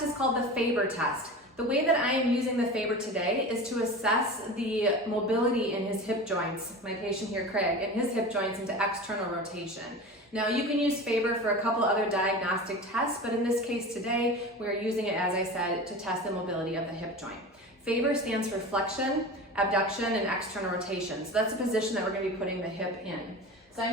test is called the FABER test. The way that I am using the FABER today is to assess the mobility in his hip joints, my patient here, Craig, and his hip joints into external rotation. Now you can use FABER for a couple other diagnostic tests, but in this case today, we are using it, as I said, to test the mobility of the hip joint. FABER stands for flexion, abduction, and external rotation. So that's the position that we're going to be putting the hip in. So I'm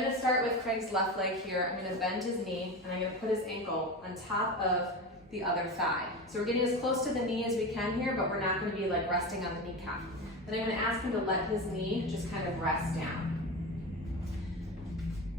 going to start with Craig's left leg here. I'm going to bend his knee, and I'm going to put his ankle on top of the other thigh. So we're getting as close to the knee as we can here, but we're not going to be like resting on the kneecap. Then I'm going to ask him to let his knee just kind of rest down.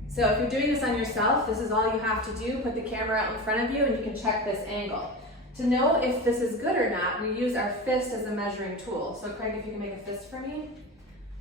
So if you're doing this on yourself, this is all you have to do. Put the camera out in front of you and you can check this angle. To know if this is good or not, we use our fist as a measuring tool. So Craig, if you can make a fist for me.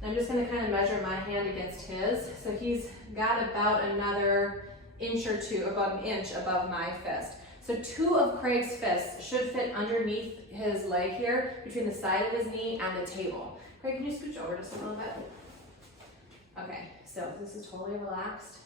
I'm just going to kind of measure my hand against his. So he's got about another inch or two, about an inch above my fist. So 2 of Craig's fists should fit underneath his leg here, between the side of his knee and the table. Craig, can you scooch over just a little bit? Okay, so this is totally relaxed.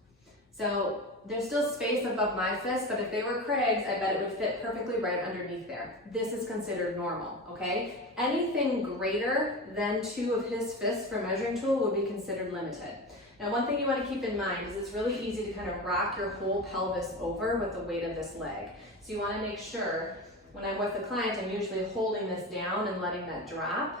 So there's still space above my fist, but if they were Craig's, I bet it would fit perfectly right underneath there. This is considered normal, okay? Anything greater than 2 of his fists for measuring tool would be considered limited. Now, one thing you want to keep in mind is it's really easy to kind of rock your whole pelvis over with the weight of this leg. So you want to make sure, when I'm with the client, I'm usually holding this down and letting that drop.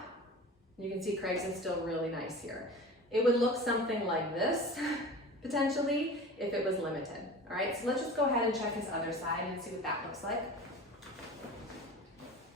You can see Craig's is still really nice here. It would look something like this, potentially, if it was limited. All right, so let's just go ahead and check his other side and see what that looks like.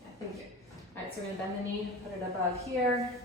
Yeah, thank you. All right, so we're going to bend the knee, put it above here,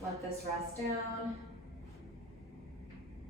let this rest down.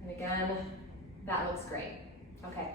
And again, that looks great. Okay.